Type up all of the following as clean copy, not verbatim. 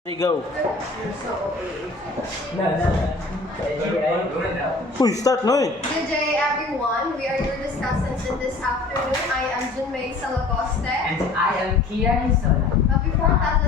Go. Uy, start na eh. Good day, everyone. We are your discussants in this afternoon. I am Salagoste. And I am Hesula. But before that,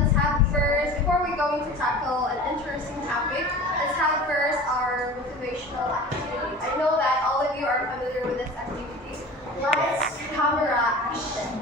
before we go into tackle an interesting topic, let's have first our motivational activity. I know that all of you are familiar with this activity. Let's camera action.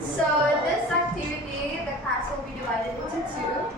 So in this activity, the class will be divided into two.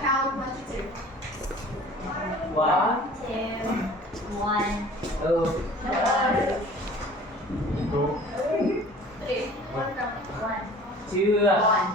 Count 1 to 2. 1, 2, 1. 2, 3. 2, 1.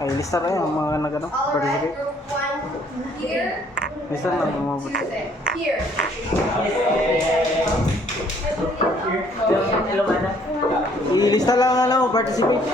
Ay, lista na yung mga nag-ano, Alright, participate. group 1 here. Lista na yung mga 2 there. Here. Ilista lang ano, participate.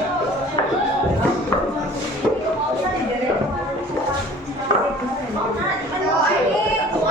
So I need 1%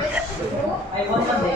which group? I want something.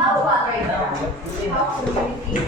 How about right now? How community?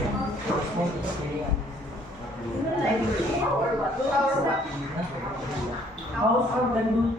Or what?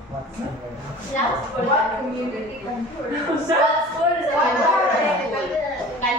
What community can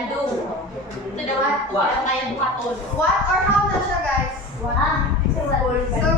do? What or how na siya, guys? So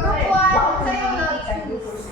group 1, sa'yo na choose.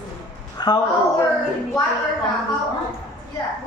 How or what or how? Yeah.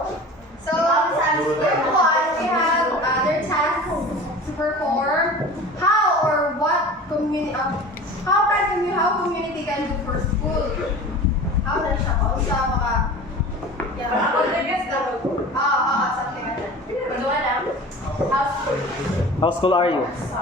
So group 1, we have their tasks to perform. How or what how community can do for school? How na siya? Kung sa mga something like that. How school are you? So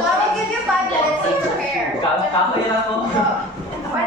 I will give you 5 minutes to prepare. Kapoy lang ako. Kapoy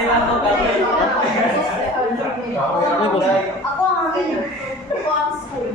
lang ako. Ano ba? Ako ang school.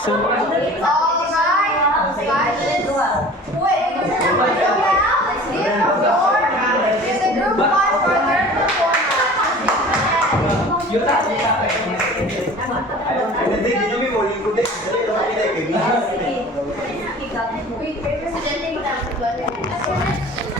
So, Alright, 5 minutes. Wait, now let's give the floor to the group 1 for their performance.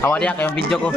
awa niya kayong video ko.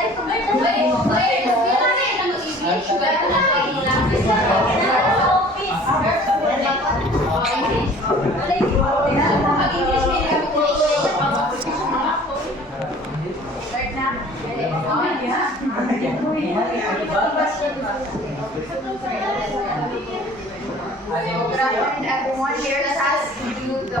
Good afternoon, everyone. Here let's ask to do the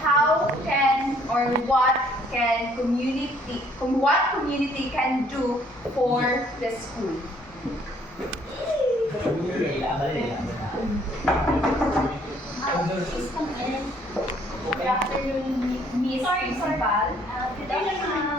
how can or what community can do for the school. Good afternoon, Miss Principal. Good afternoon.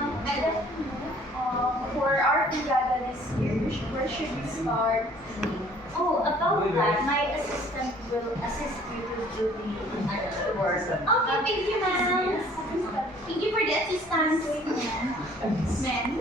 For our brigada this year, where should we start? Oh, about that, my assistant will assist you to do the work. Okay, thank you, ma'am. Thank you for the assistance. Ma'am.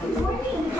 Good morning.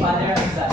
Father and son.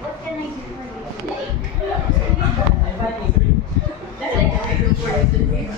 What can I do for you today?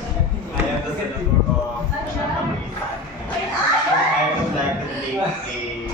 I am the senator of I would like to take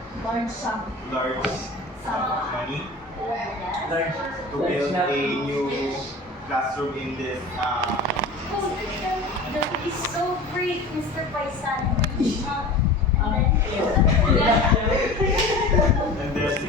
a large money to build a new classroom in this That is so great, Mr. Paisan. and then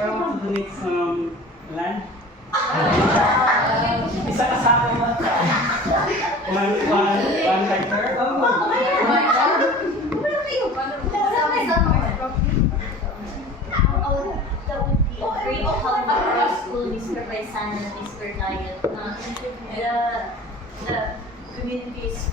I want to donate some land. Isa kasama mo. One hectare.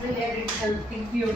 really original. Thank you.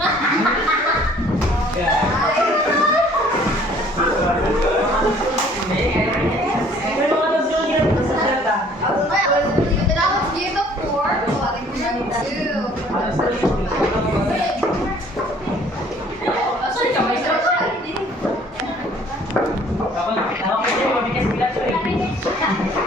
That was game of four. So I think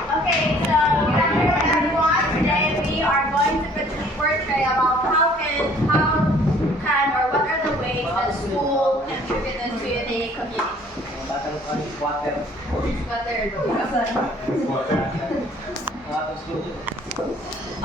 Okay, so good afternoon everyone. Today we are going to portray about how can or what are the ways that school contributed to the community.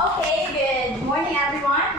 Okay, good morning everyone.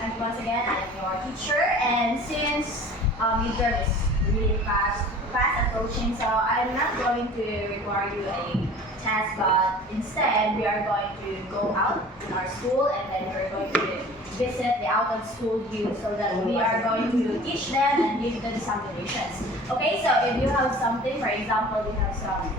And once again, I am your teacher, and since midterm is really fast approaching, so I'm not going to require you a test, but instead we are going to go out in our school, and then we're going to visit the out of school youth so that we are going to teach them and give them some donations. Okay, so if you have something, for example, we have some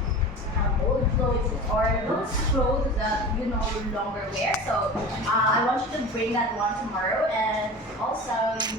old clothes or those clothes that you no longer wear. So I want you to bring that one tomorrow, and also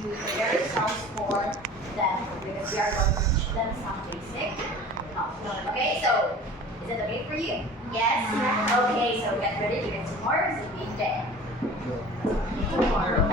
you prepare yourselves for them because we are going to teach them some basic. Okay, so is it okay for you? Yes. Okay, so get ready because tomorrow is a big day. Tomorrow.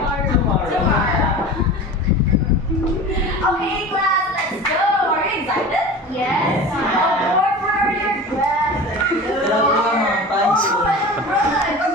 Okay, class, let's go. Are you excited? Yes.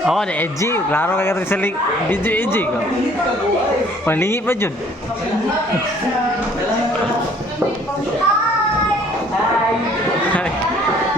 Oh, ada edgy. Klaro kaya sa video edgy ko. Palingi pa jud.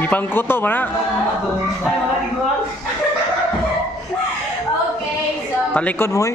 Ipangkuto mana? Okay, so Talikod mo eh.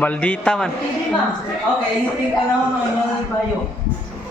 Maldita man. Okay, anything pa na ako payo.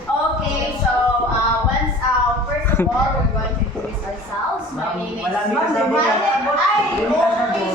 Okay, so first of all, we're going to introduce ourselves. My name is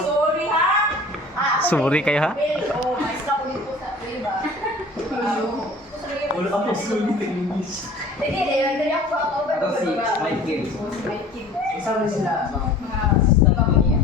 sorry ha. Sorry kayo ha? Oh, may stop ulit po sa iba. Wala ako school dito English. Hindi, ako ako. Ako si Mike Kim. Mike Kim. Kasama sila. Mga iba ko niya.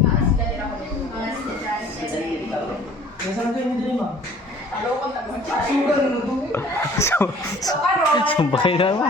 Mga sila din ako dito. Mga estudyante. Kasama ko yung dito ma'am. Talokon na mo. Sumbay na mo.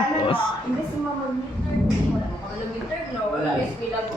Imbes na mag-midterm, wala mo kami midterm, no? Wala. Imbes bilang ko.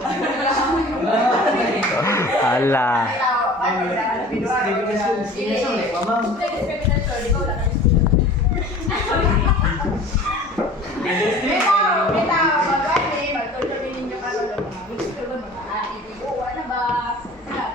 Ala.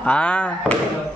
Ah.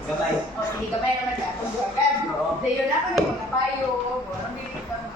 Gabay. Sige, gabay naman ka. Kung buwagan. Dayo na kami mga payo. Walang militan.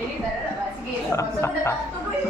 Militan na ba? Sige, sunod na tayo tuloy.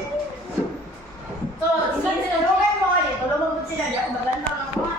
So, sige, sinulungan mo. Tulungan mo sila. Di ako maganda ng mga.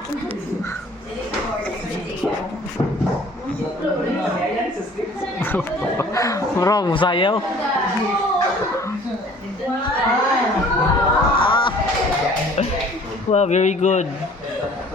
Sige, Bro, musayaw. Wow, very good.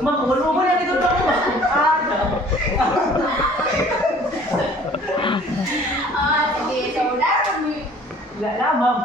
Ma'am, wala mo na dito ako. sige, so dapat mo. Wala, ma'am.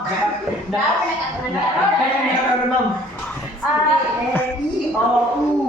Kaya nakakaroon, ma'am.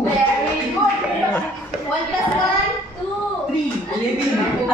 Very good. 1 plus 1, 2. 3, 11.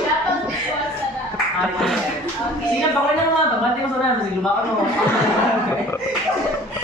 Dapat equal sa da. Okay. Sige, baka lang mga babante mo sa namin. Sige, lumakan mo.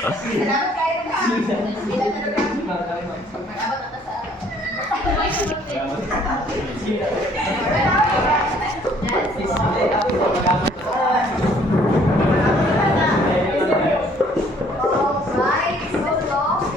Salamat kayo ka. Ilan na lugar? Mag-abot na sa... May sagot din. Alright, so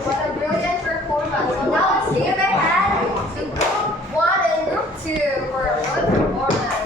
what a brilliant performance. So now let's give a hand to group 1 and group 2 for a good performance.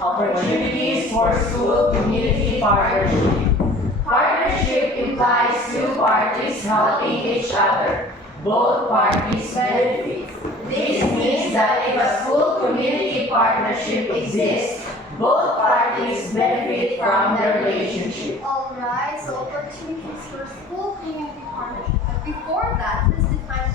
Opportunities for school community partnership. Partnership implies two parties helping each other. Both parties benefit. This means that if a school community partnership exists, both parties benefit from the relationship. Alright, so opportunities for school community partnership. But before that, let's define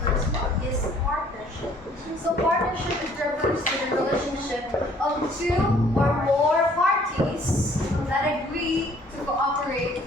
first what is partnership. So partnership refers to the relationship of two or more parties that agree to cooperate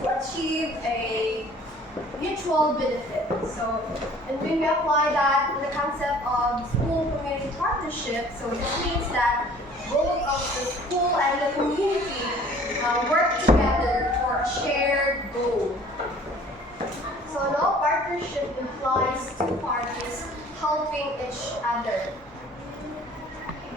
to achieve a mutual benefit. So, and when we apply that to the concept of school community partnership, so this means that both of the school and the community work together for a shared goal. So no partnership implies two parties helping each other.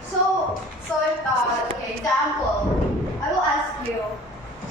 So okay, example, I will ask you.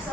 So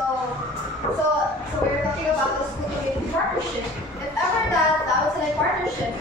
we're talking about the school community partnership. If ever that was a partnership,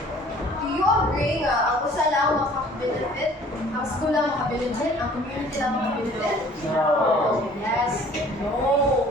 do you agree nga ang usa lang maka-benefit, ang school lang maka-benefit, ang community lang maka-benefit? No. Yes. No.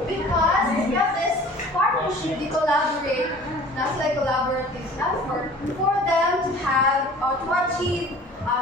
Because we have this partnership, they collaborate, that's like collaborative effort for them to have or to achieve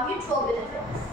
mutual benefits.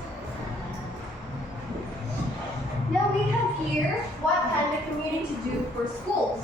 Now we have here what can the community do for schools.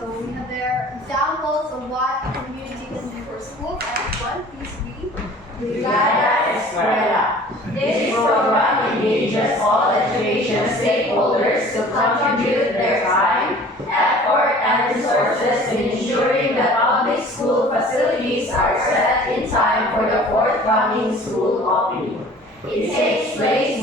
So we have there examples of what the community can do for schools. And one, please read. Brigada Escuela. This program engages all education stakeholders to contribute their time, effort, and resources in ensuring that public school facilities are set in time for the forthcoming school opening. It takes place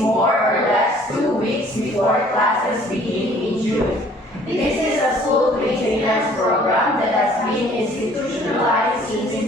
more or less 2 weeks before classes begin in June. This is a school maintenance program that has been institutionalized since 2009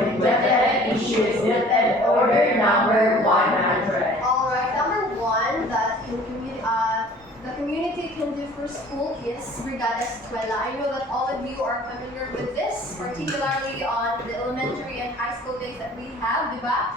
when WebDev issued WebDev Order number 100. Alright, number one that the community can do for school is Brigada Escuela. I know that all of you are familiar with this, particularly on the elementary and high school days that we have, diba?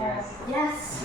Yes. Yes.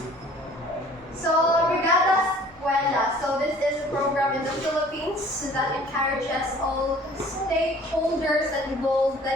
So, Brigada Escuela. So, this is a program in the Philippines that encourages all stakeholders that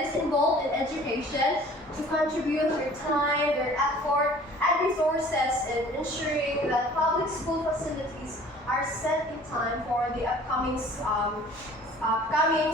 is involved in education to contribute their time, their effort, and resources in ensuring that public school facilities are set in time for the upcoming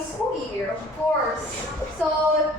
school year, of course. So,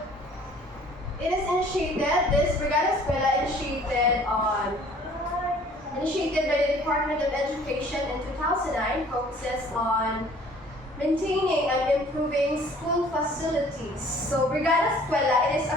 it is initiated, this Brigada Escuela initiated by the Department of Education in 2009, focuses on maintaining and improving school facilities. So Brigada Escuela, it is a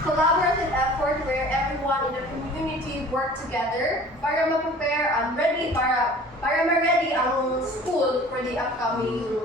collaborative effort where everyone in the community work together para ma-prepare and ready para ma-ready ang school for the upcoming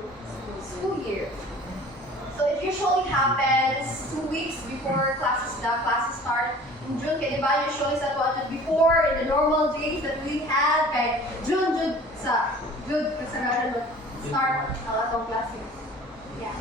school year. So it usually happens 2 weeks before classes start in June. Kaya diba usually sa before in the normal days that we had kay June kasagaran start ang atong classes. Yeah.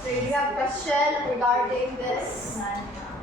So do you have question regarding this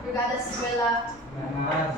Brigada Escuela?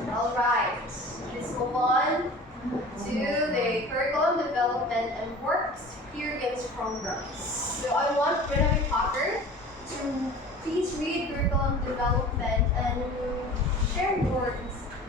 Alright. Let's move on to the curriculum development and work experience programs. So I want Renee Tucker to please read curriculum development and share your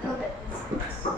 little bit.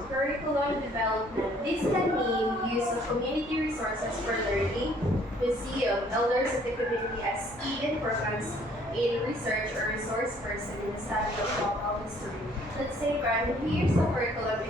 Curriculum development. This can mean use of community resources for learning, museum, elders of the community as key programs in research or resource person in the study of local history. Let's say here's the curriculum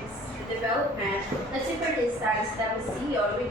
development. Let's say for instance the museum, we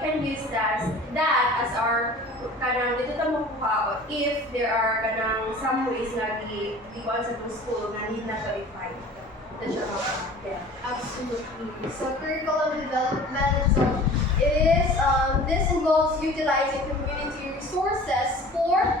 can use that as our kanang dito ta makuha if there are kanang some ways na ikuan sa school na need na to i-find. Absolutely. So curriculum development, so it is this involves utilizing community resources for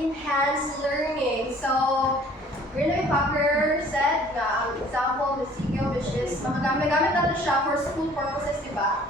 enhanced learning. So Renee Tucker said na ang example museum which is gamit natin siya for school purposes, di ba?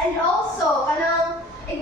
And also, one of the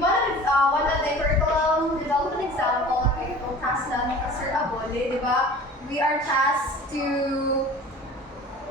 curriculum development example, okay, itong task namin ka Sir Abole, di ba? We are tasked to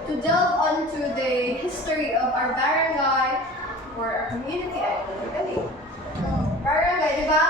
to delve onto the history of our barangay or our community. Barangay, di ba?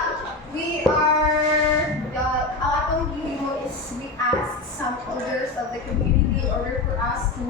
We are, ang atong gihimo is we ask some elders of the community in order for us to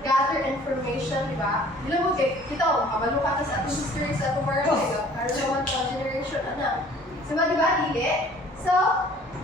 gather information, di ba? Dila mo kay, kita mo, kabalo ka sa atong history sa atong barangay, di ba? Para naman sa generation, ano? So, di ba, dili? So,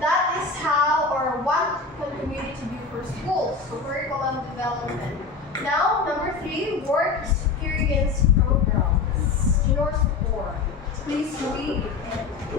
that is how or what can community do for schools, so curriculum development. Now, number 3, work experience programs. Junior support. Please read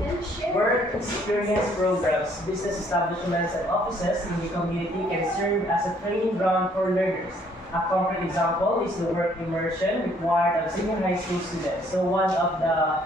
and share. Work experience programs, business establishments, and offices in the community can serve as a training ground for learners. A concrete example is the work immersion required of senior high school students. So one of the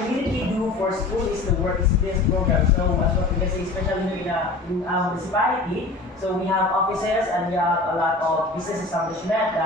community do for school is the work experience program. So as what we can say, especially in our municipality, so we have offices and we have a lot of business establishment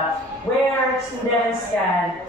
where students can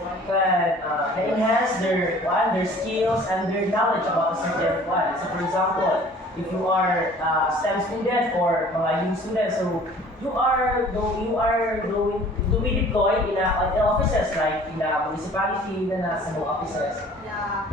enhance their skills and their knowledge about a certain one. So for example, if you are a STEM student or mga young student, so you are going to be deployed in offices like in the municipality, sa mga offices. Yeah.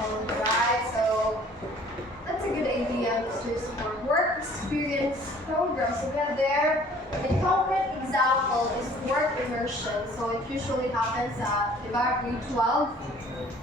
Alright, so that's a good idea, Mr. Support. Work experience program. So we have there, the concrete example is work immersion. So it usually happens at grade 12.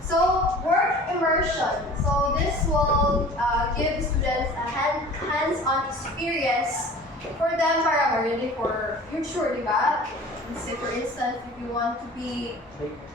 So work immersion. So this will give students a hands-on experience for them para ready for future, di ba? Say for instance, if you want to be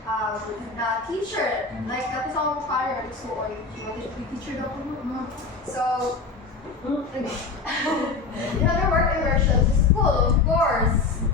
a teacher, like that is all required. So, or if you want to be teacher, so the other work immersions is school, of course.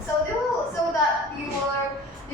So they will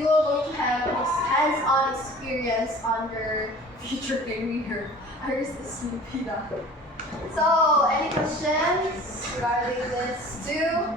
going to have this hands-on experience on their future career. Ours is sleepy na. So, any questions regarding this too?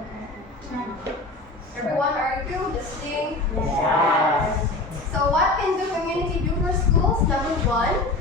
Everyone, are you listening? Yes. So, what can the community do for schools? Number 1,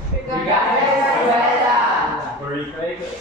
Curriculum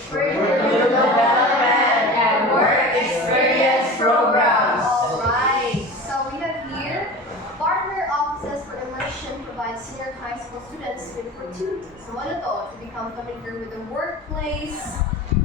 development and work experience programs. Alright, so we have here partner offices for immersion provide senior high school students with opportunities. So one of those to become familiar with the workplace,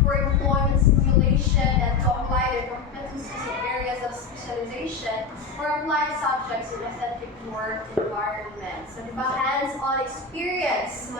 for employment simulation, and to apply their competencies in areas of specialization or apply subjects in authentic work environment. So diba, hands-on experience.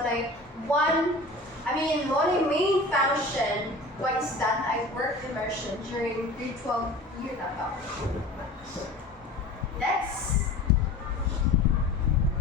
One main function, what is that? I work immersion during grade 12 year na. Next.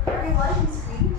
Everyone, please read.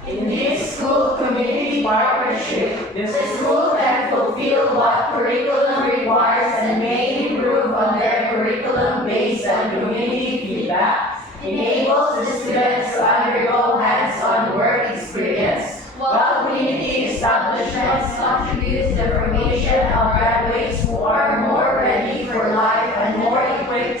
In this school community partnership, the school can fulfill what curriculum requires and may improve on their curriculum based on community feedback, enables the students to undergo hands-on work experience, while community establishments contribute to the formation of graduates who are more ready for life and more equipped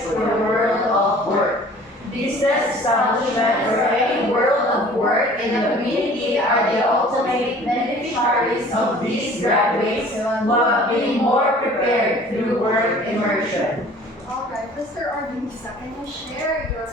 for the world of work. Business establishments for any world of work in the community are the ultimate beneficiaries of these graduates who have been more prepared through work immersion. Alright, Mr. Ardenisa, can you share your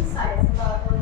insights about what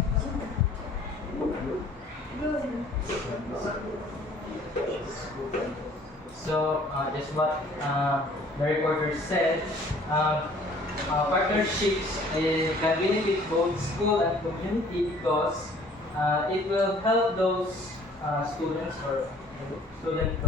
So, just what the reporter said, partnerships can benefit both school and community because it will help those students or students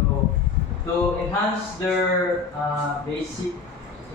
to enhance their basic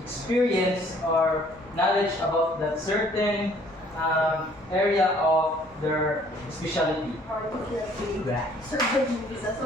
experience or knowledge about that certain area of their specialty. So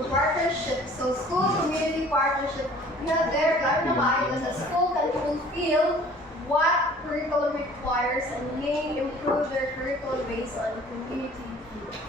partnership, so school community partnership, we have there, the school can fulfill what curriculum requires and may improve their curriculum based on the community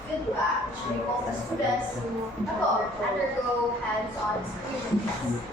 feedback, which enables the students to undergo hands-on experience.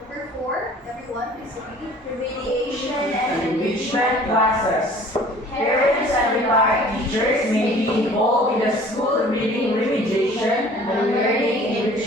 Number 4, everyone, please read. Remediation and enrichment classes. Parents and retired teachers may be involved in the school reading remediation and learning enrichment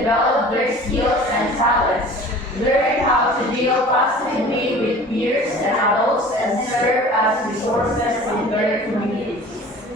develop their skills and talents, learn how to deal positively with peers and adults, and serve as resources in their communities.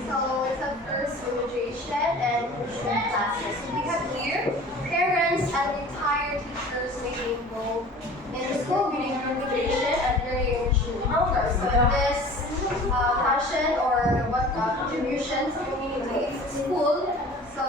So it's a first communication and inclusion classes. So we have here parents and retired teachers may be involved in the school building communication and learning enrichment programs. So in this passion or what contribution to community school. So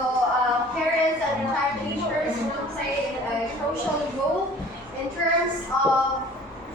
parents and retired teachers will play a crucial role in terms of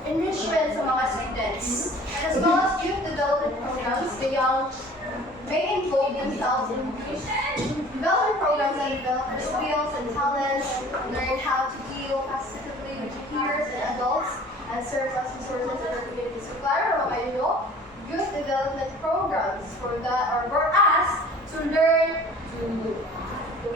enrichment sa mga students. And as well as youth development programs, the young may involve themselves in development programs that develop their skills and talents, learn how to deal positively with peers and adults, and serve as resources in their community. So klaro naman kayo, youth development programs for us to learn to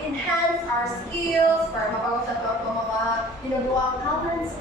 enhance our skills, para mapag-usap ko ang mga ginagawa talents.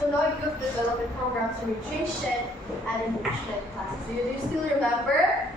So now youth development programs, nutrition, and enrichment classes. Do you still remember?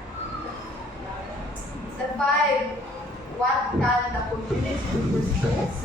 The 5 what can the community do for schools?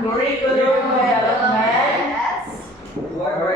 Curriculum development, Yes. work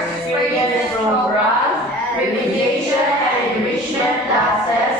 experience programs, remediation and enrichment classes,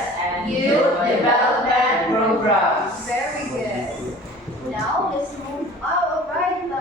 youth development programs. Very good. Now let's move. Oh, alright. The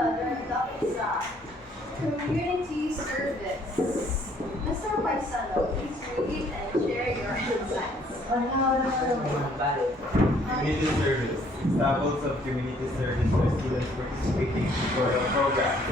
topic is community service. Mr. Paisano, please read and share your insights. Community service. Examples of community service are students participating in tutorial programs,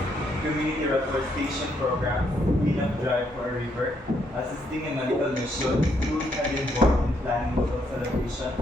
community reforestation programs, cleanup drive for a river, assisting in medical mission, schools have been involved in planning local celebrations,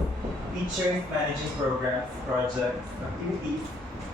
teachers managing programs, projects, activities,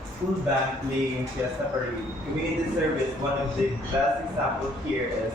school band playing fiesta parade. Community service, one of the best examples here is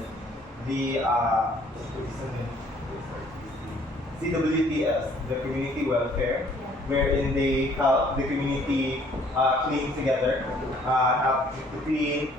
the CWTS, the community welfare, wherein they help the community clean together, help to clean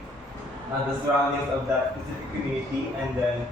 the surroundings of that specific community, and then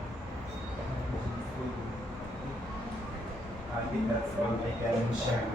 I think that's all I can share.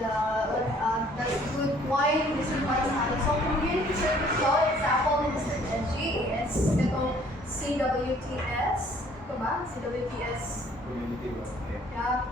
That's a good point, Mr. Paisano. So community service law, example ni Mr. Genji, is itong CWTS. Ito ba? CWTS. Community welfare. Yeah.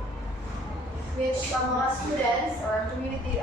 Which mga students or community,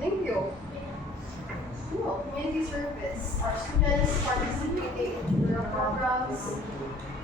thank you. No, community service. Our students participating in their programs.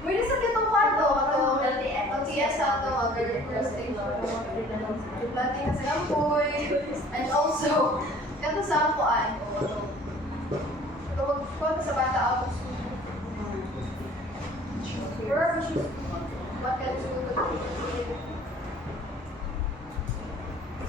Pwede sa kitong kwarto, LTS na ito, reforestation, planting sa gampoy, and also, kato sa ampuan. Ito magkuhan sa bata out of school. What can school do?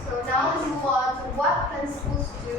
So now let's move on to what can schools do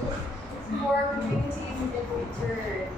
for communities in return.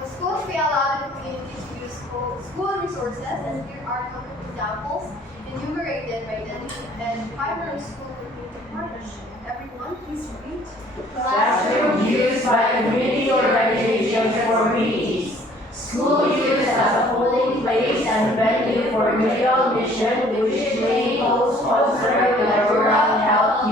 So schools may allow the communities to use school resources, and here are a couple of examples enumerated by the and primary school community partnership. Everyone, please read. Classroom used by community organizations for meetings. School used as a polling place and venue for medical mission, which may co-sponsor with a rural health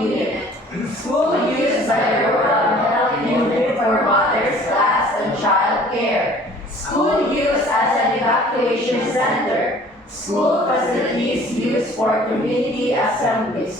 unit. School used by the rural health unit for mothers, class, and child care. School used as an evacuation center. School facilities used for community assemblies.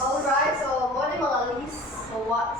Alright, so what are mga list? So what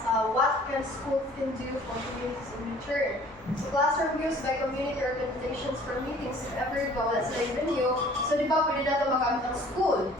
can schools can do for communities in return? So classroom used by community organizations for meetings if ever go, that's like venue. So di ba pwede na ito magamit ang school?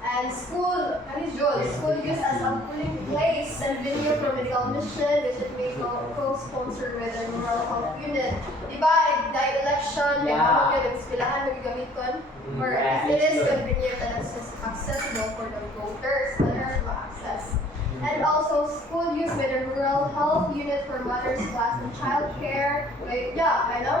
And school, school used as a polling place and venue for medical mission, which it may co-sponsor with a rural health unit. Diba, dahil election, may mga nagsipilahan na gagamiton, or it is convenient and accessible for the voters, others to access. And also, school use by the rural health unit for mothers, class, and child care. Like, yeah, I know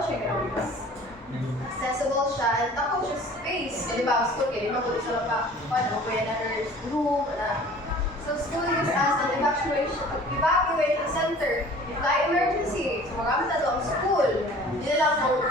siya ganun. Accessible siya, and tako siya space. Di ba, school kayo, mabuti sila pa, paano, pwede na nurse room, So school use as an evacuation center. If na emergency, so magamit na doon school. Hindi lang po.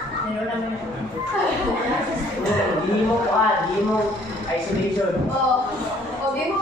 Hindi mo isolation. Di mo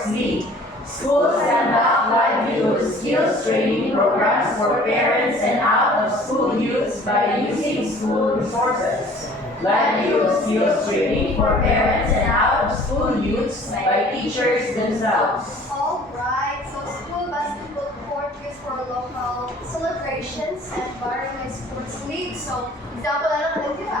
Sports League. Schools send out livelihood skills training programs for parents and out-of-school youths by using school resources. Livelihood skills training for parents and out-of-school youths by teachers themselves. Alright, so school basketball court is for local celebrations and barangay sports league. So, example na lang din sila.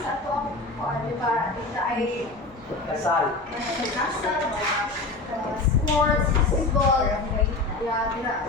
Sa ito ang di ba, ito ay Kasal. kasal, sports, basketball, yeah.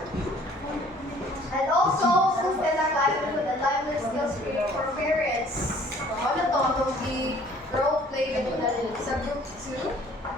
And also, schools conduct livelihood and livelihood skills training for parents. Ano to, itong the role play dito na rin sa group 2.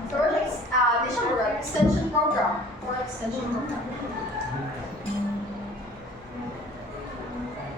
So, we're like, extension program. Or extension program.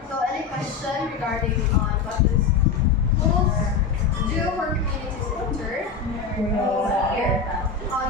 So, any question regarding on what the schools do for community center? Here.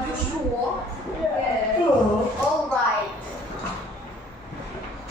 Usual. Yeah. All right.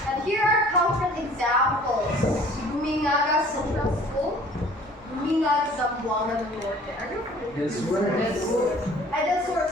And here are concrete examples. Gumingaga Central School, Gumingaga Zamboanga del Norte. Are you This word. I just sort of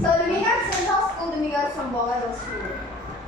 So, Gumingaga Central School, Gumingaga Zamboanga del Sur.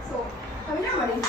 So, kami naman yung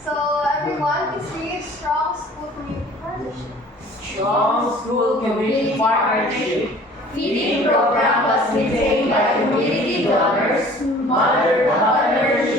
So, everyone, please read strong school community partnership. Strong school community partnership. Feeding program was maintained by community donors, mothers, organic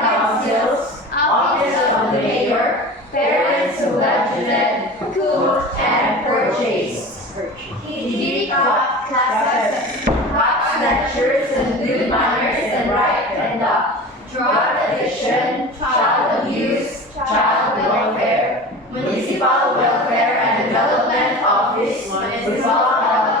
councils, office of the mayor, parents who budgeted, cooked, and purchased. He taught classes, taught lectures on good manners and right conduct, drug addiction, child abuse, child welfare, municipal welfare and development office, municipal health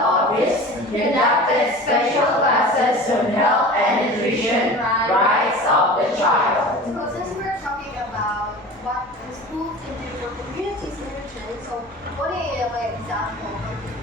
office, conducted special classes on health and nutrition rights of the child. So, since we're talking about what the school can do for communities in return, so what are like examples?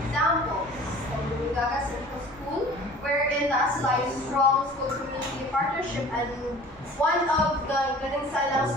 So, Gumingaga Central School, wherein nasa strong school community partnership, and one of the kanilang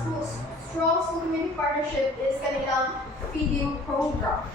strong school community partnership is kanilang feeding program.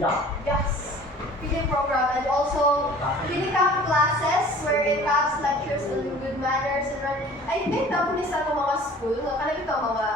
Yeah. Yes, feeding program, and also feeding camp classes wherein CAPS lectures on good manners and right. I think dapat ni sa mga school, kanang ito mga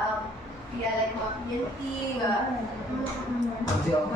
like mga PNP, So,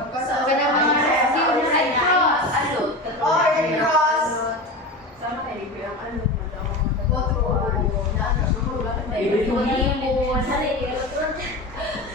Red Cross. Red Cross. Sama kayo yung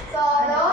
So, ano?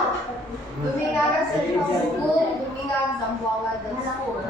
Gumingaga Central School, Gumingaga Zamboanga del Sur.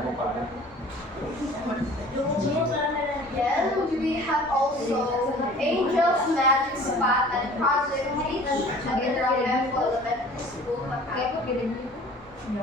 Then, we have also Angel's Magic Spot and Project Reach at Indragampo Elementary School, Makati.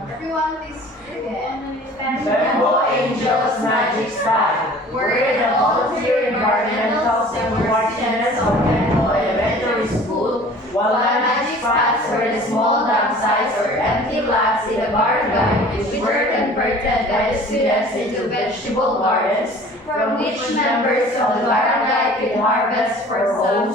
Everyone, please read it. Bembo Angels Magic Spot. We're the volunteer environmental superintendents of Bembo Elementary School, while magic spots were the small dump sites or empty lots in the barangay which were converted by the students into vegetable gardens from which members of the barangay could harvest for home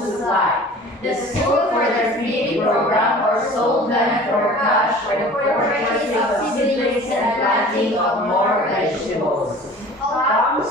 supply. The school for their feeding program or sold them for cash for the purchase of seedlings and planting of more vegetables. Alright,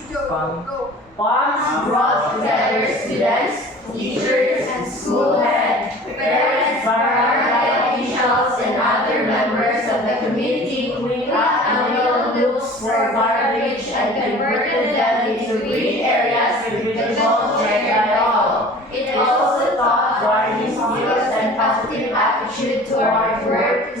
go. Palms brought together students, teachers, and school head, parents, barangay officials, and other members of the community cleaned up annual loops for garbage and converted them into green areas with vegetable dialogue. It also taught gardening skills and positive attitude toward work to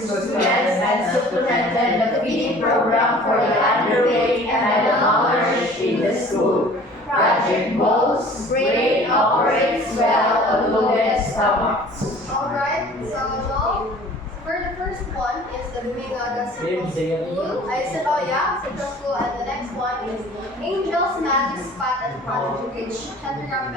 students and supplemented the feeding program for the underweight and the malnourished in the school. Project goals, brain operates well on loaded stomachs. Alright, so for the first one is the Gumingaga Central School. I said, oh yeah, Central School, and the next one is Angel's Magic Spot and Project Reach, Tendragram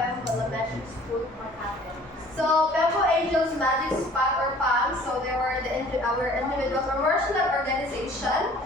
Bembo Elementary School, Makati. So, Bembo Angel's Magic Spot or PAM, so they were our individuals or merchant organization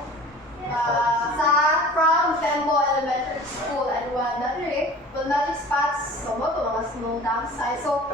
from Bembo Elementary School, and naturally, well, magic spots, so mga small dam size. So,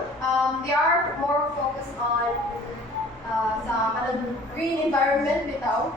they are more focused on sa green environment bitaw.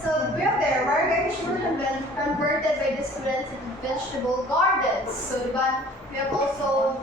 So we have there, barangay fish were converted by the students into vegetable gardens. So diba, we have also,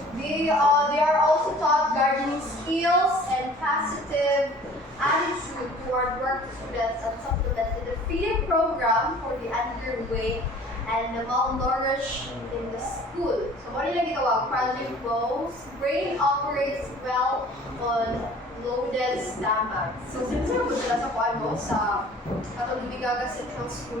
they are also taught gardening skills and positive attitude toward work to students and supplemented the feeding program for the underweight and the malnourished in the school. So what nila ginawa? Project Bows, brain operates well on loaded stomach. So sinusunod ko sila sa kuan mo sa katong Bigaga Central School.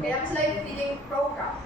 Kaya sila yung feeding program.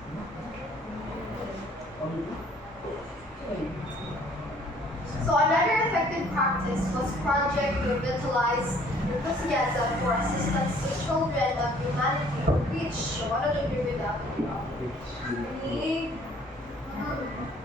So another effective practice was Project Revitalize Enthusiasm for Assistance to Children of Humanity, which, what are the with that?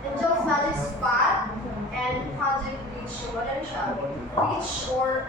Angel's Magic Spot and Project Reach, what are siya? Reach or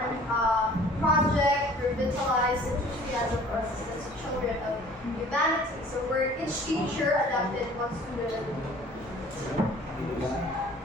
Project Revitalize Enthusiasm for Assistance to Children of Humanity. So where each teacher adopted one student.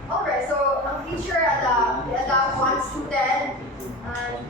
Alright, so ang teacher adapt one student and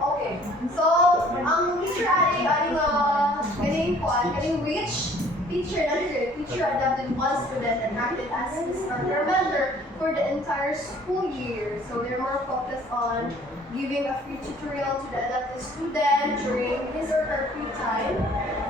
okay. So ang teacher getting rich teacher adopted one student and acted as his mentor for the entire school year. So they're more focused on giving a free tutorial to the adopted student during his or her free time,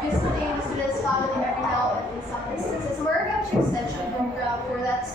visiting the student's family every now and in some instances. More of an extension program for that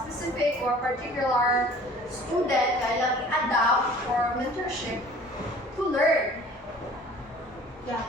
specific or particular student kailang i-adapt or mentorship to learn. Yeah.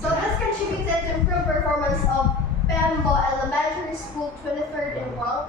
So this contributed to improved performance of Pembo Elementary School 23rd in rank.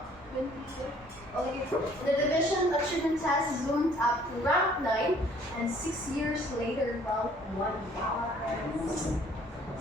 The division achievement test zoomed up to rank 9 and 6 years later rank 1.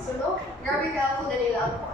So no, grabe ka po na nila ako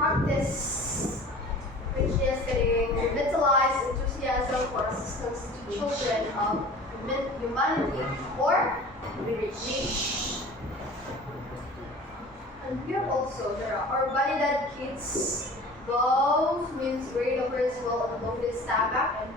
practice which is getting revitalized enthusiasm for assistance to children of humanity or reach. And here also there are Vanidad Kids. Both means grade of well unloaded stomach and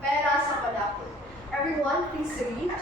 pera sa padapon. Everyone, please read.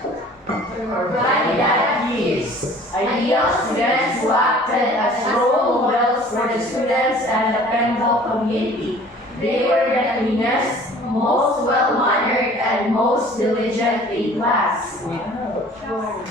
Vanidad Kids, ideal students who acted as role models for the students and the Pembo community. They were the cleanest, most well-mannered, and most diligent in class.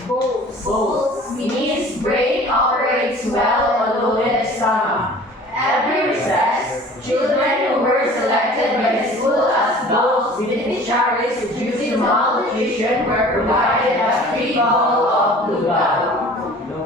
Both means brain operates well on loaded stomach. Every recess, children who were selected by the school as those with beneficiaries due to malnutrition were provided a free bowl of lugaw.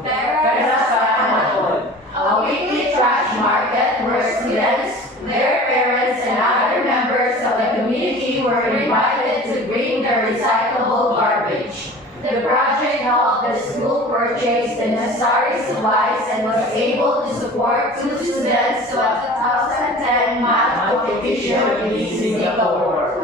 Pera sa Panahon, a weekly trash market where students, their parents, and other members of the community were invited to bring their recyclable garbage. The project helped the school purchase the necessary supplies and was able to support 2 students to a 2010 math competition in Singapore.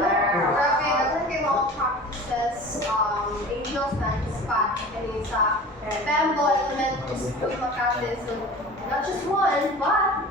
Grabe, natin kayo mga practices, Angel's Magic Spot, and sa Pembo Elementary School, Makati. So, not just one, but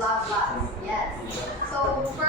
lots. Yes. So for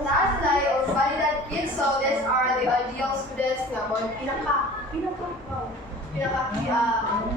last night or Vanidad Kids, so these are the ideal students nga mo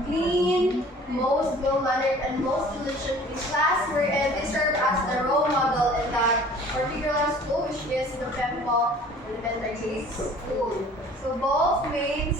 clean, most well-mannered, and most diligent in class, wherein they serve as the role model in that particular school, which is the Pembo Elementary School. So both means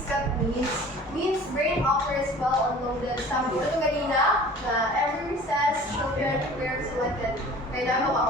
brain operates well unloaded. Sabi ko ito kanina na every recess, children were selected. Kaya mga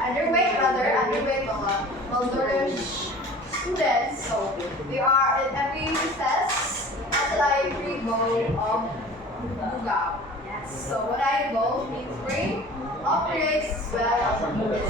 underweight, mga malnourished students. So they are in every recess at the library bowl of lugaw. Yes. So what I both means brain operates well unloaded.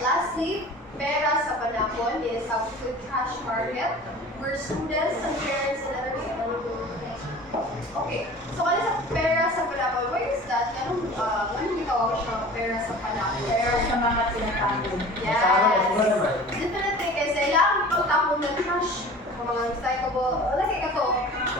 Lastly, pera sa Panahon is a food cash market where students and parents and others okay. So ano sa pera sa Panahon? What is that? Anong ginawa siya pera sa Panahon? Pera sa mga tinatapon. Yes. Definitely kasi kailangan pagtapon ng cash sa mga recyclable. Lagi ka to.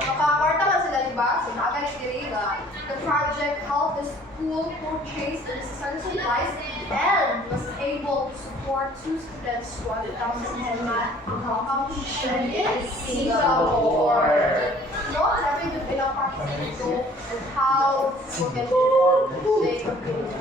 Makakwarta man sila, diba? So nakakaliktiri ka. The project helped the school purchase the necessary supplies and was able to for 2 students to attempt the math competition in Singapore. No, sabi yung pinapakita nito and how you can play community.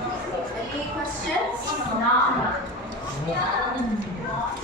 Any questions? No.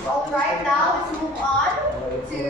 Alright, now let's move on to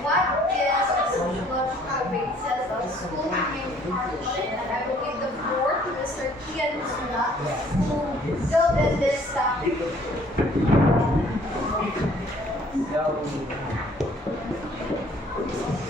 what is the sociological basis of school community partnership. And I will give the floor to Mr. Kian Hesula, who filled in this topic.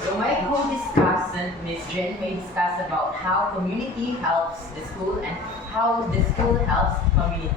So my co-discussant, Ms. Jen, may discuss about how community helps the school and how the school helps community.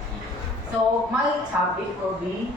So my topic will be,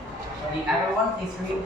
everyone please read.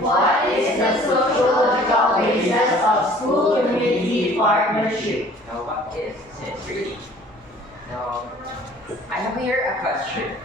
What is the sociological basis of school community partnership? So what is it really? So I have here a question.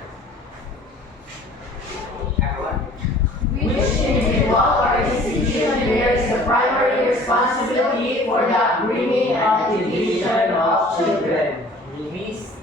Everyone. Which individual or institution bears the primary responsibility for the bringing up education of children? Miss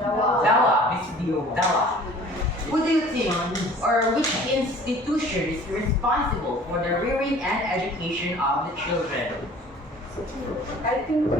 Dawa. Miss Dawa. Who do you think, or which institution is responsible for the rearing and education of the children? I think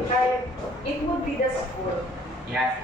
it would be the school. Yes,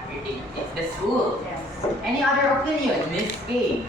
it's the school. Yes. Any other opinion, Miss B?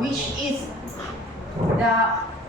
Which is the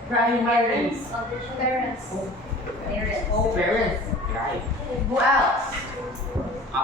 primary Parents. parents? Right. Who else?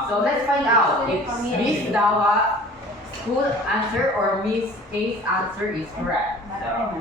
So let's find out if Miss Dawa school answer or Miss K's answer is correct. So,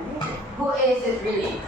who is it really?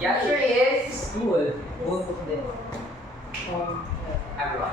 The answer is School. Both of them. everyone.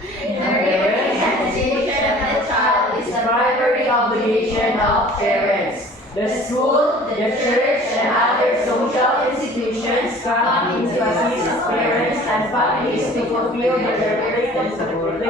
The rearing and education of the child is the primary obligation of parents. The school, the church, and other social institutions come into assist parents and families to fulfill their responsibility.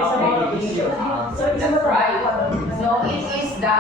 That's right. So it is the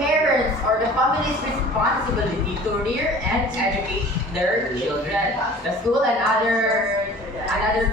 parents or the family's responsibility to rear and educate their children. The school and other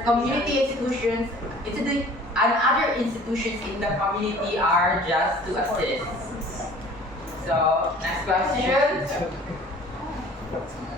community institutions, and other institutions in the community are just to assist. So, next question.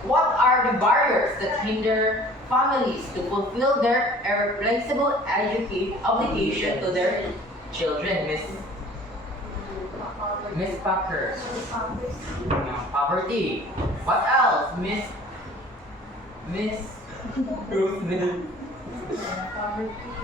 What are the barriers that hinder families to fulfill their irreplaceable obligation to their children, Miss Packer? Poverty. What else, Miss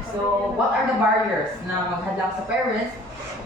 So, what are the barriers na maghadlang sa parents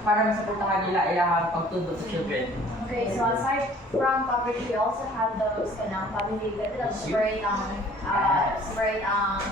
para masuportahan nila ilang pagtulog sa children? Okay, so aside from poverty, we also have those family that separate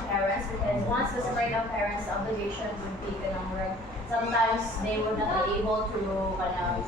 parents, because once we separate ang parents, the obligation would be sometimes they would not be able to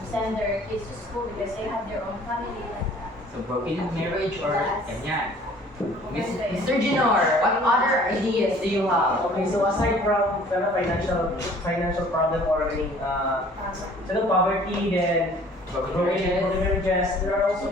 send their kids to school because they have their own family like that. So, broken marriage or ganyan. Mr. Ginor, what other ideas do you have? Okay, so aside from financial problem or poverty, then broken marriages, there are also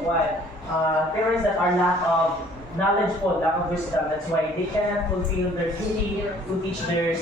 parents that are lack of knowledgeful, lack of wisdom. That's why they cannot fulfill their duty to teach their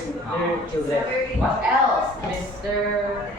children. What else, Mr.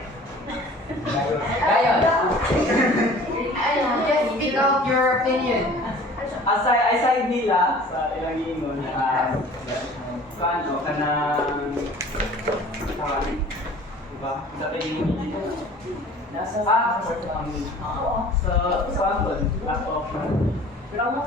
Gayon? Just speak out your opinion. Aside nila sa ilang ingon, kanang diba? Sabi niyo nasa sa lack of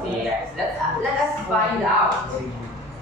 Yes, let us find out.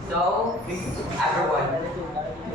So, everyone.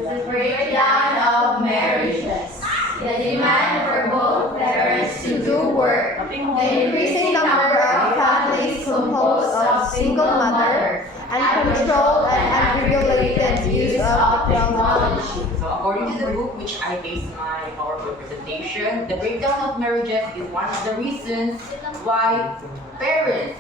The breakdown of marriages. The demand for both parents to do work. The increasing number of families composed of single mother. Uncontrolled and unregulated use of technology. So, according to the book which I based my PowerPoint presentation, the breakdown of marriages is one of the reasons why parents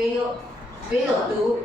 fail to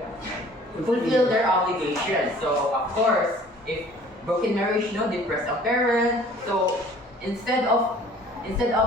fulfill their obligations. So, of course, if broken marriage, depress a parent. So, instead of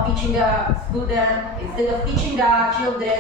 teaching the children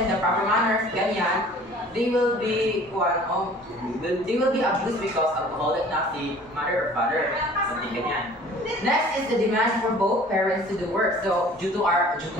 the proper manners, ganyan, they will be abused because alcoholic na si mother or father, something ganyan. Next is the demand for both parents to do work. So due to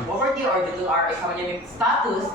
poverty or due to our economic status,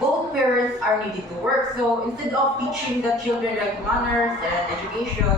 both parents are needed to work. So instead of teaching the children like manners and education,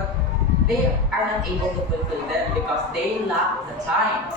they are not able to fulfill them because they lack the time.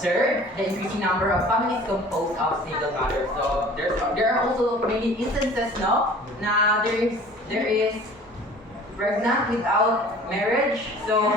Third, the increasing number of families composed of single mothers. So there are also many instances now na there is pregnant without marriage, or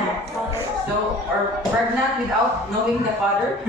pregnant without knowing the father.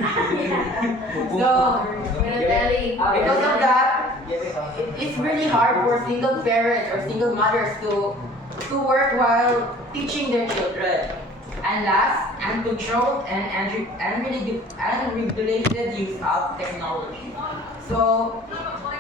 So because of that, it's really hard for single parents or single mothers to work while teaching their children. And last, uncontrolled and unregulated use of technology. So,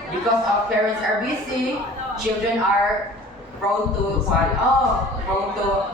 because our parents are busy, children are prone to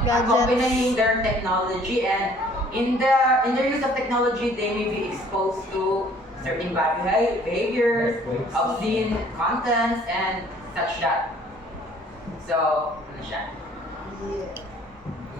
accompanying their technology, and in their use of technology, they may be exposed to certain bad behaviors, obscene contents, and such that. So, ano siya?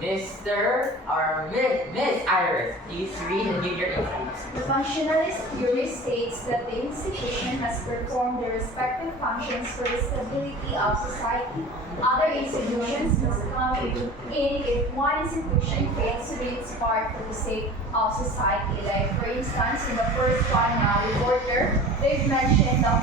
Mr. or Miss Iris, please read and give your insights. The functionalist theory states that the institution has performed their respective functions for the stability of society. Other institutions must come in if one institution fails to do its part for the sake of society. Like for instance, in the first one, reporter, they've mentioned the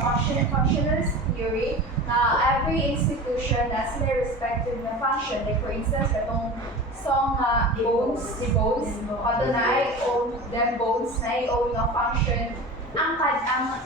functionalist theory. Every institution has their respective na function. Like for instance, katong song bones, kato na ay own them bones na ay own nga function. Ang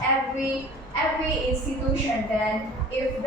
every institution, then if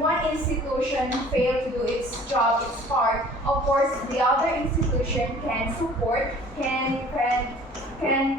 one institution fail to do its job, its part, of course the other institution can support, can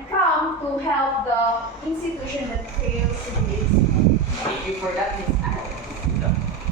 come to help the institution that fails to do its part. Thank you for that, Miss Iris.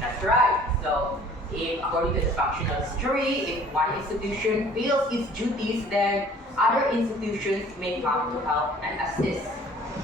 That's right. So, if according to the functional theory, if one institution fails its duties, then other institutions may come to help and assist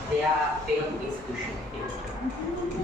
the failed institution.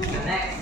So next.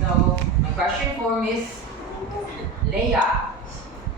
So, my question for Miss Leia.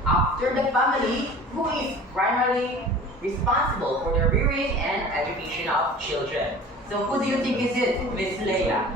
After the family, who is primarily responsible for the rearing and education of children? So, who do you think is it, Miss Leia?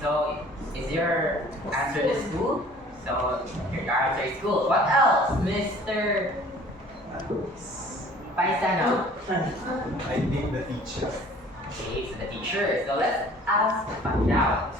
So, is your answer the school? So, your answer is school. What else, Mr. Paisano? I think the teacher. Okay, so the teacher. So let's ask to find out.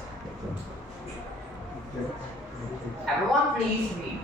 Everyone, please read.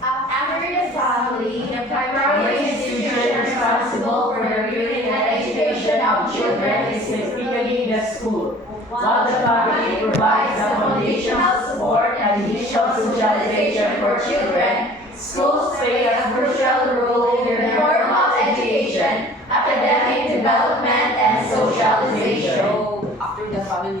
After the family, the primary institution responsible for the rearing and education of children is typically the school. While the family provides the foundational support and initial socialization for children, schools play a crucial role in the form of education, academic development, and socialization. So after the family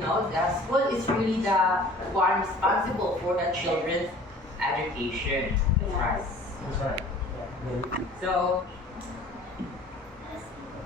note, the school is really the one responsible for the children's education. Right. That's right. So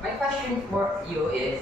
my question for you is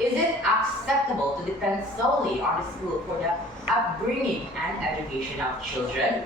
it acceptable to depend solely on the school for the upbringing and education of children?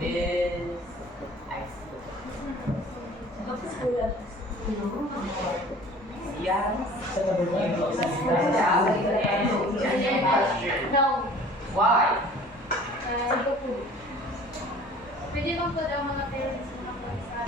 Miss yeah. No. Why? Pwede bang po daw mga parents sa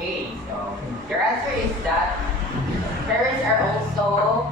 Okay, so your answer is that parents are also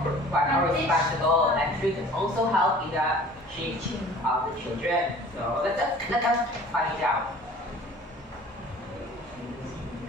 responsible and should also help in the teaching of the children. So let us find it out.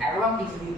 Everyone please read.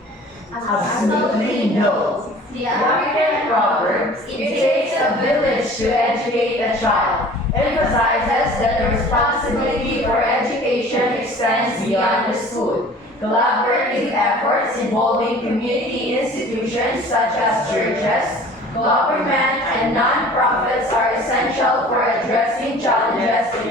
Absolutely no. The African proverb, "It takes a village to educate a child," emphasizes that the responsibility for education extends beyond the school. Collaborative efforts involving community institutions such as churches, government, and non-profits are essential for addressing challenges in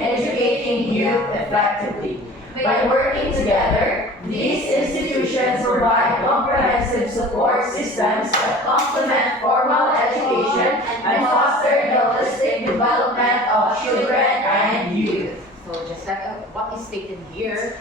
educating youth effectively. By working together, These institutions provide comprehensive support systems that complement formal education and foster the holistic development of children and youth. So just like what is stated here,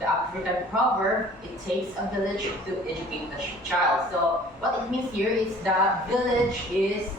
the African proverb, it takes a village to educate a child. So what it means here is the village is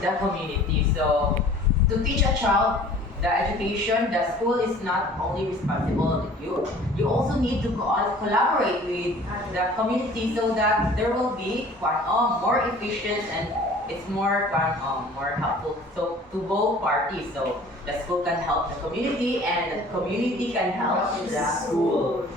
the community. So to teach a child the education, the school is not only responsible with you. You also need to collaborate with the community so that there will be more efficient and it's more helpful so to both parties. So the school can help the community and the community can help the school.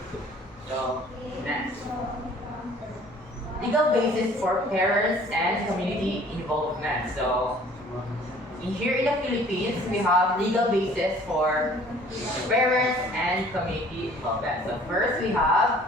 So next. Legal basis for parents and community involvement. So here in the Philippines, we have legal basis for parents and community involvement. So first we have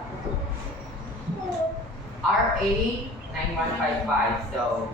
RA 9155. So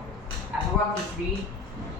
everyone please read.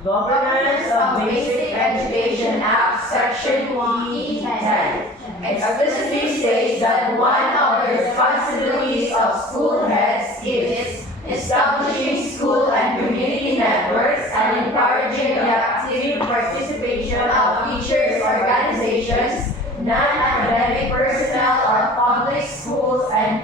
Governance of Basic Education Act, Section E10 explicitly states that one of the responsibilities of school heads is establishing school and community networks and encouraging the active participation of teachers, organizations, non-academic personnel of public schools, and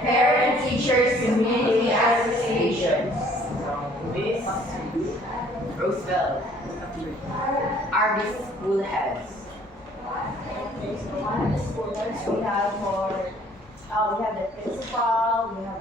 parent-teachers community associations. Miss Roosevelt are the school heads. One of the school heads we have we have the principal, we have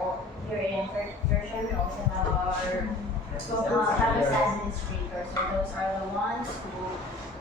here in version, we also have our campus administrator. So those are the ones who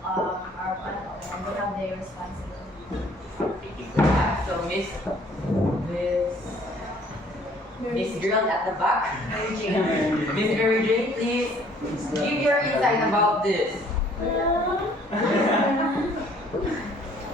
are one of them, and they have their responsibility. So Miss Girl at the back, Miss Mary Jane, please give your insight about this.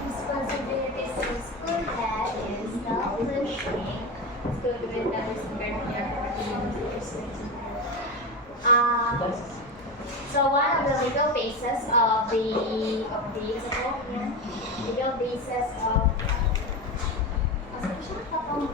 Responsibilities of school head is establishing school governance so one of the legal basis of the legal basis of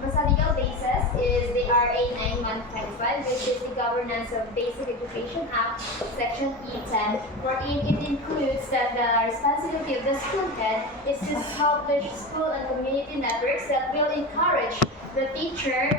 basta legal basis is the RA 9155, which is the Governance of Basic Education Act, Section E10, wherein it includes that the responsibility of the school head is to establish school and community networks that will encourage the teacher,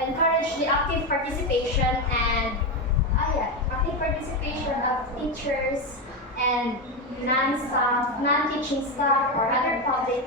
encourage the active participation and active participation of teachers and non-staff, non-teaching staff or other public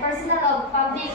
personnel of public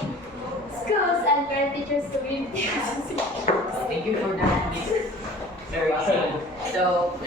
schools and parent teachers community. Thank you for that, Miss Mary Jane. So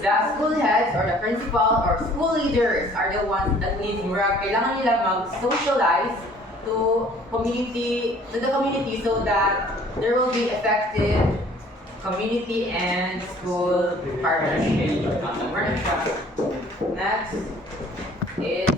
the school heads or the principal or school leaders are the ones that kailangan nila mag-socialize to the community so that there will be effective community and school partnership. Next is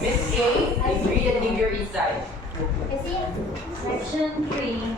Miss A. Please read and give your insight. I see Section 3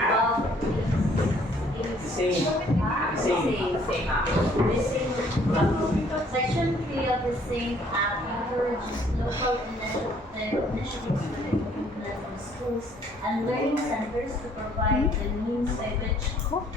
of Section 3 of the same act encourages local initiatives for the improvement of schools and learning centers to provide the means by which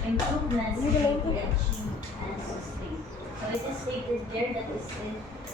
improvements can be achieved and sustained. So it is stated there that it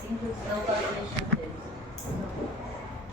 includes local initiatives.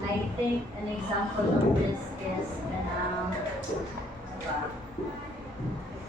I think an example of this is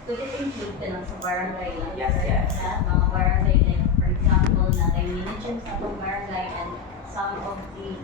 could it include sa barangay lang? Yes. Mga barangay, like for example, na kay managers sa atong barangay and some of the,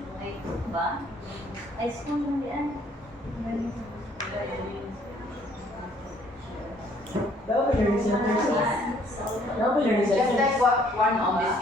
high school lang yan. Just like what one of Miss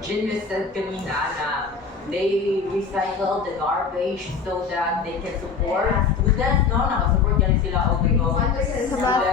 Jinmis said kanina na they recycle the garbage so that they can support students, no? Nakasupport yan sila o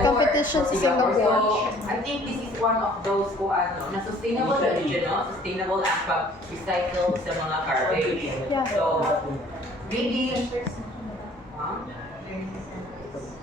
Competition sa Singapore. So, I think this is one of those who na sustainable religion, no? Sustainable ang pag-recycle sa mga garbage. So, maybe,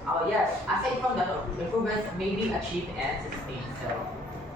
oh yes, aside from that, improvements may be achieved and sustained. So,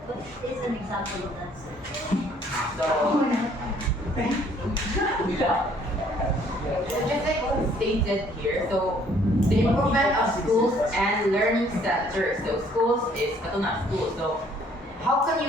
What is an example of that? So, Just like what stated here, so the improvement of schools and learning centers. So schools is kato na school. So how can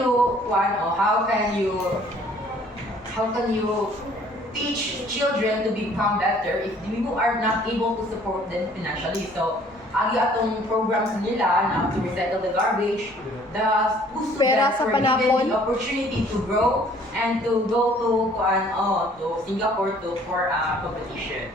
you teach children to become better if you are not able to support them financially? So agi atong programs nila na to recycle the garbage, the school Pera students sa were given panahon. the opportunity to grow and to go to Singapore for a competition.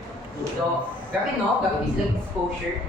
So grabe no, grabe is like exposure.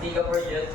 Singapore just.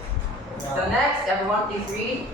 So next, everyone please read.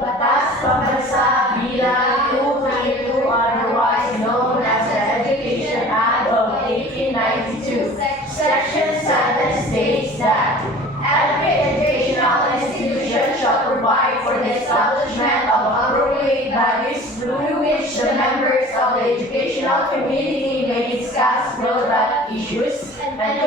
Batas Pambansa Bilang 222, otherwise known as the Education Act of 1892. Section 7 states that every educational institution shall provide for the establishment of appropriate bodies through which the members of the educational community may discuss relevant issues and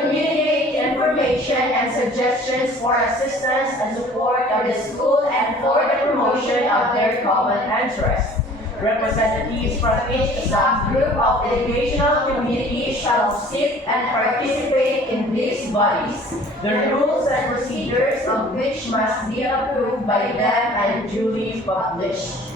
communicate information and suggestions for assistance and support of the school and for the promotion of their common interests. Representatives from each subgroup of the educational community shall sit and participate in these bodies, the rules and procedures of which must be approved by them and duly published.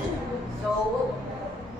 So,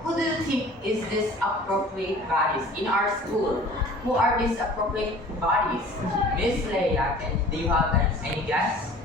who do you think is this appropriate bodies in our school? Who are these appropriate bodies? Miss Leia, do you have any guess?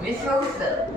Miss Roseville?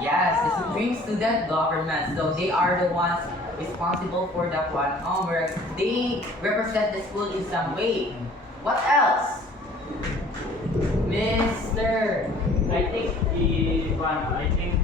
Yes, the Supreme Student Government. So they are the ones responsible for that one. Where they represent the school in some way. What else? Mr. I think the associate,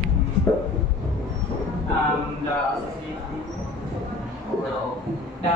No. the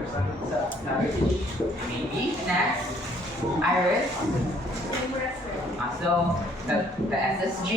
person Maybe. Next. Iris. So the SSG,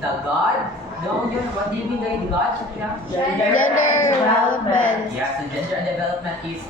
the God. No, what do you mean by God? Gender development. Yes, the gender and development is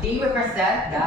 they represent the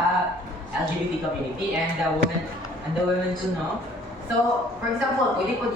LGBT community and the women to know. So, for example, pwede po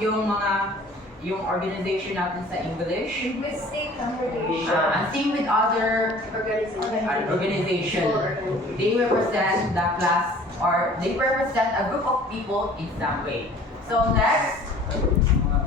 yung organization natin sa English. Linguistic congregation. And same with other organization. They represent the class or they represent a group of people in some way. So next,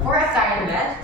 for assignment,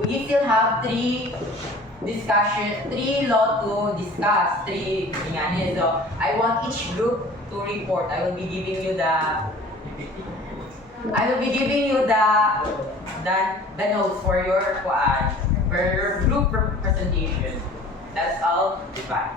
we still have three law to discuss, So I want each group to report. I will be giving you the notes for your group presentation. That's all. Goodbye.